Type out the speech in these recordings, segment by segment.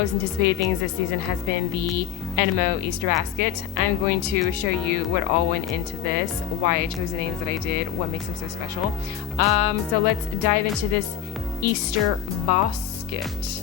most anticipated things this season has been the NMO Easter basket. I'm going to show you what all went into this, why I chose the names that I did, what makes them so special. So let's dive into this Easter basket.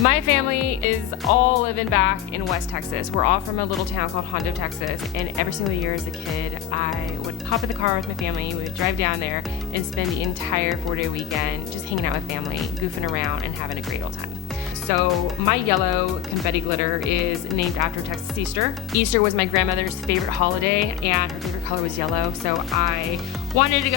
My family is all living back in West Texas. We're all from a little town called Hondo, Texas, and every single year as a kid, I would hop in the car with my family, we would drive down there and spend the entire 4-day weekend just hanging out with family, goofing around and having a great old time. So my yellow confetti glitter is named after Texas Easter. Easter was my grandmother's favorite holiday and her favorite color was yellow, so I wanted to go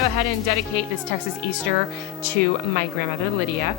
ahead and dedicate this Texas Easter to my grandmother, Lydia.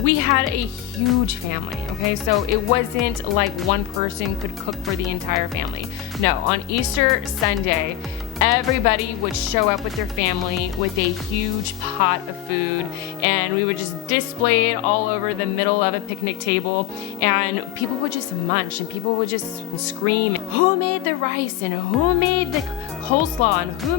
We had a huge family, okay? So it wasn't like one person could cook for the entire family. No, on Easter Sunday, everybody would show up with their family with a huge pot of food, and we would just display it all over the middle of a picnic table, and people would just munch and people would just scream, who made the rice and who made the coleslaw and who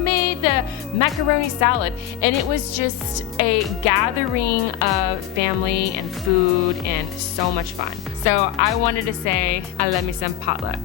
made the macaroni salad? And it was just a gathering of family and food and so much fun. So I wanted to say, I love me some potluck.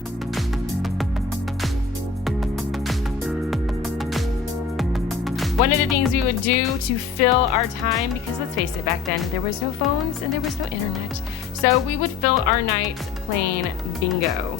One of the things we would do to fill our time, because let's face it, back then there was no phones and there was no internet, so we would fill our nights playing bingo.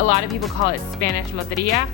A lot of people call it Spanish loteria.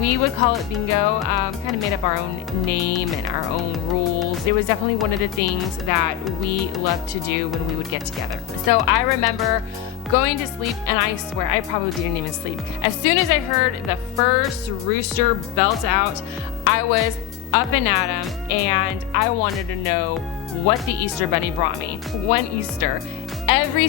We would call it bingo, kind of made up our own name and our own rules. It was definitely one of the things that we loved to do when we would get together. So I remember going to sleep, and I swear I probably didn't even sleep. As soon as I heard the first rooster belt out, I was up and at 'em, and I wanted to know what the Easter Bunny brought me. One Easter, every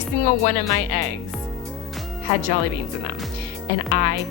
single one of my eggs had jelly beans in them, and I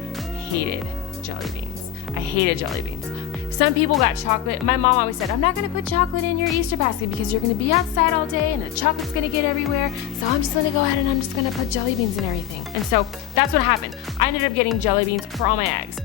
hated jelly beans. I hated jelly beans. Some people got chocolate. My mom always said, I'm not gonna put chocolate in your Easter basket because you're gonna be outside all day and the chocolate's gonna get everywhere, so I'm just gonna go ahead and I'm just gonna put jelly beans in everything. And so that's what happened. I ended up getting jelly beans for all my eggs.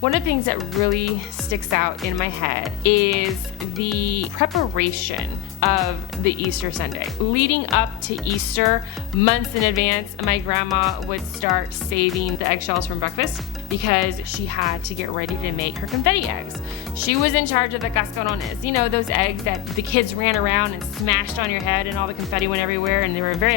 One of the things that really sticks out in my head is the preparation of the Easter Sunday. Leading up to Easter, months in advance, my grandma would start saving the eggshells from breakfast because she had to get ready to make her confetti eggs. She was in charge of the cascarones, you know, those eggs that the kids ran around and smashed on your head and all the confetti went everywhere, and they were very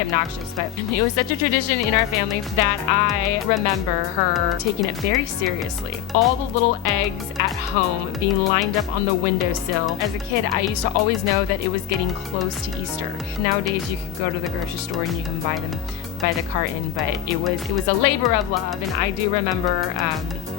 obnoxious, but it was such a tradition in our family that I remember her taking it very seriously. All the little eggs at home being lined up on the windowsill. As a kid, I used to always know that it was getting close to Easter. Nowadays, you can go to the grocery store and you can buy them by the carton, but it was a labor of love, and I do remember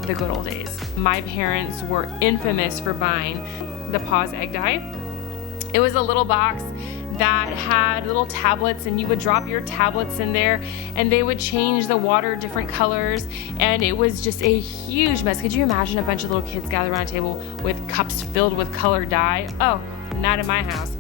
the good old days. My parents were infamous for buying the Paws egg dye. It was a little box that had little tablets, and you would drop your tablets in there and they would change the water different colors, and it was just a huge mess. Could you imagine a bunch of little kids gathered around a table with cups filled with colored dye? Oh, not in my house.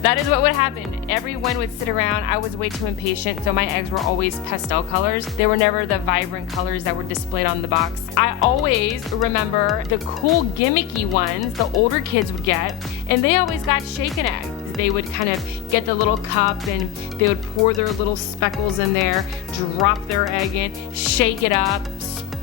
That is what would happen. Everyone would sit around. I was way too impatient, so my eggs were always pastel colors. They were never the vibrant colors that were displayed on the box. I always remember the cool gimmicky ones the older kids would get, and they always got shaken eggs. They would kind of get the little cup and they would pour their little speckles in there, drop their egg in, shake it up,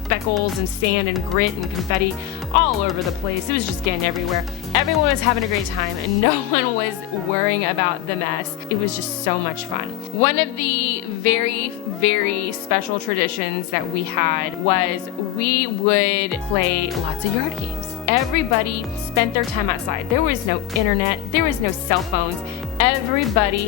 speckles and sand and grit and confetti all over the place. It was just getting everywhere. Everyone was having a great time and no one was worrying about the mess. It was just so much fun. One of the very, very special traditions that we had was we would play lots of yard games. Everybody spent their time outside. There was no internet, there was no cell phones. Everybody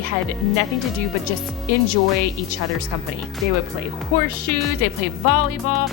had nothing to do but just enjoy each other's company. They would play horseshoes, they played volleyball.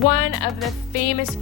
One of the famous,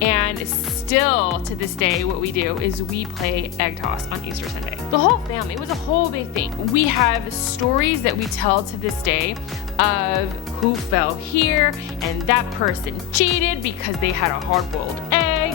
and still to this day what we do is we play egg toss on Easter Sunday. The whole family, it was a whole big thing. We have stories that we tell to this day of who fell here and that person cheated because they had a hard-boiled egg.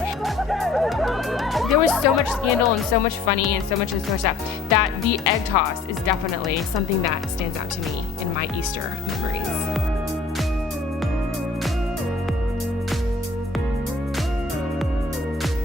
There was so much scandal and so much funny and so much stuff that the egg toss is definitely something that stands out to me in my Easter memories.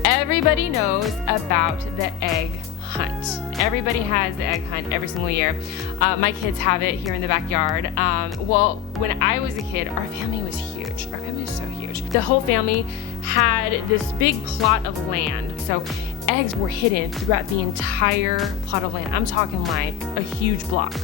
Everybody knows about the egg hunt. Everybody has the egg hunt every single year. My kids have it here in the backyard. Well, when I was a kid, our family was huge. Our family was so huge. The whole family had this big plot of land. So eggs were hidden throughout the entire plot of land. I'm talking like a huge block.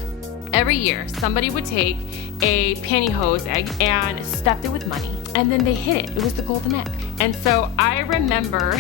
Every year, somebody would take a pantyhose egg and stuff it with money, and then they hid it. It was the golden egg. And so I remember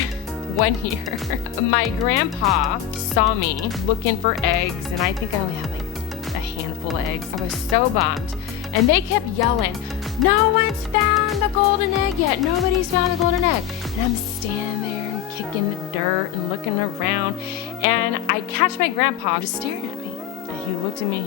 one year, my grandpa saw me looking for eggs, and I think I only had like a handful of eggs. I was so bummed. And they kept yelling, "No one's found the golden egg yet. Nobody's found the golden egg." And I'm standing there and kicking the dirt and looking around, and I catch my grandpa just staring at me. And he looked at me,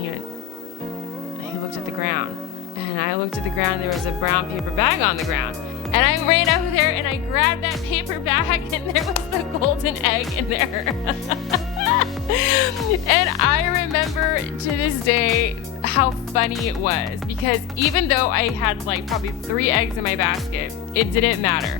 he looked at the ground. And I looked at the ground, there was a brown paper bag on the ground. And I ran over there and I grabbed that paper bag, and there was the golden egg in there. And I remember to this day how funny it was, because even though I had like probably 3 eggs in my basket, it didn't matter.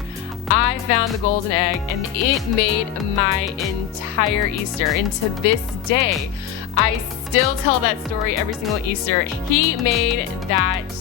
I found the golden egg, and it made my entire Easter. And to this day, I still tell that story every single Easter. He made that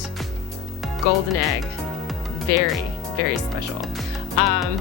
golden egg very, very special.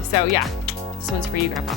So yeah, this one's for you, Grandpa.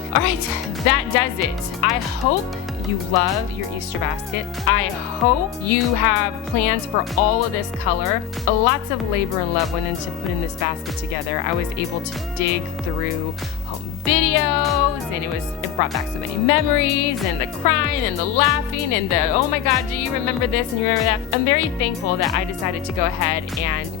All right, that does it. I hope you love your Easter basket. I hope you have plans for all of this color. Lots of labor and love went into putting this basket together. I was able to dig through home videos, and it brought back so many memories, and the crying and the laughing and the, oh my God, do you remember this and you remember that? I'm very thankful that I decided to go ahead and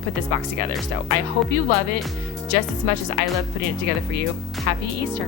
put this box together. So I hope you love it just as much as I love putting it together for you. Happy Easter.